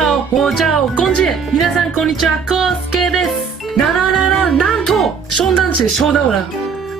好，我叫公介。皆さんこんにちは、Kosukeです。なんと圣诞节收到了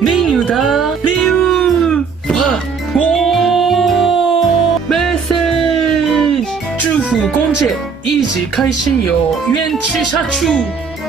美女的礼物！哇哦 ，message， 祝福公介一直开心有元气下去。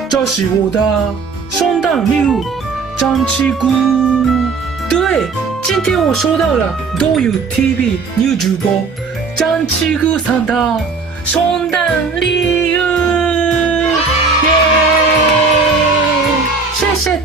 这是我的圣诞礼物，张琪格。对，今天我收到了都有 TV 女主播张琪格さん的圣诞礼物，耶！谢谢。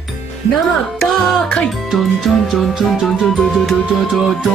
那么打开，咚咚咚咚咚咚咚咚咚咚咚咚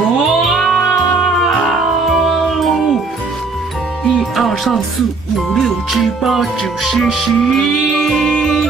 ！1、2、3、4、5、6、7、8、9、10、11。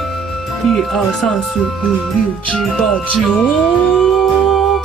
1、2、3、4、5、6、7、8、9。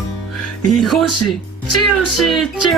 一共是99，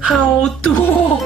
好多，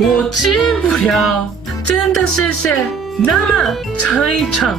我记不了，真的谢谢。那么唱一唱。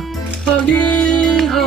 你好，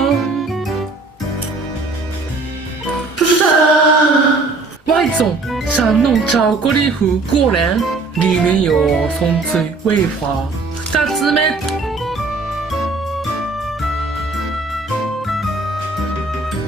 外总想弄巧克力糊，果然里面有松脆味滑。2つ目。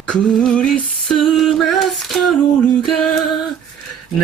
クリスマスキャロルが流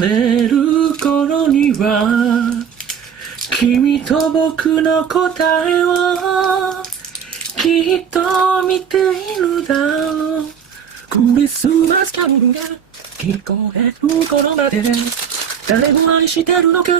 れる頃には君と僕の答えをきっと見ているだろう。クリスマスキャロルが聞こえる頃まで誰を愛してるのか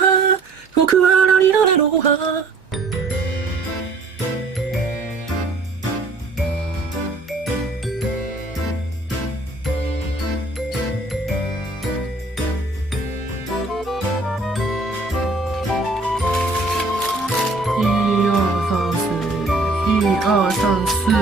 僕は何々のは1、2、3、4、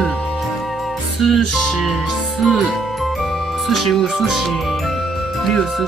44、45、46、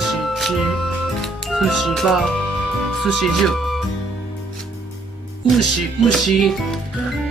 47、48、49、50。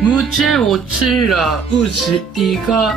目前我吃了51个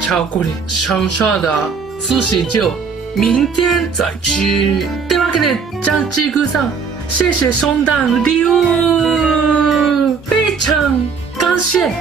巧克力剩下的49，明天再吃。というわけで张继哥さん，谢谢圣诞礼物，非常感谢，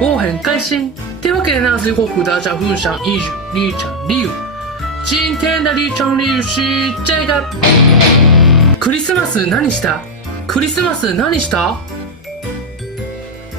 我很开心。というわけで呢，最后和大家分享一日日常礼物。今天的日常礼物是这个。クリスマス何した？クリスマス何した？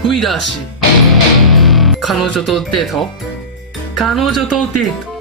冬だし。彼女とデート？彼女とデート。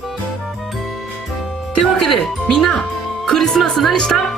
というわけでみんなクリスマス何した？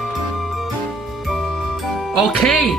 OK。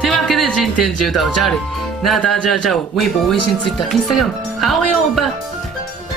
というわけで今天就到这里。那大家在我微博、微信、Twitter、Instagram 好友吧。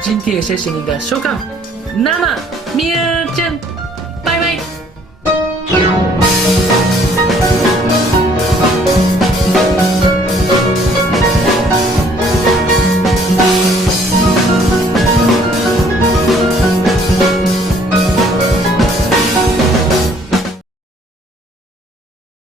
今天也谢谢你的收看，那么明天见。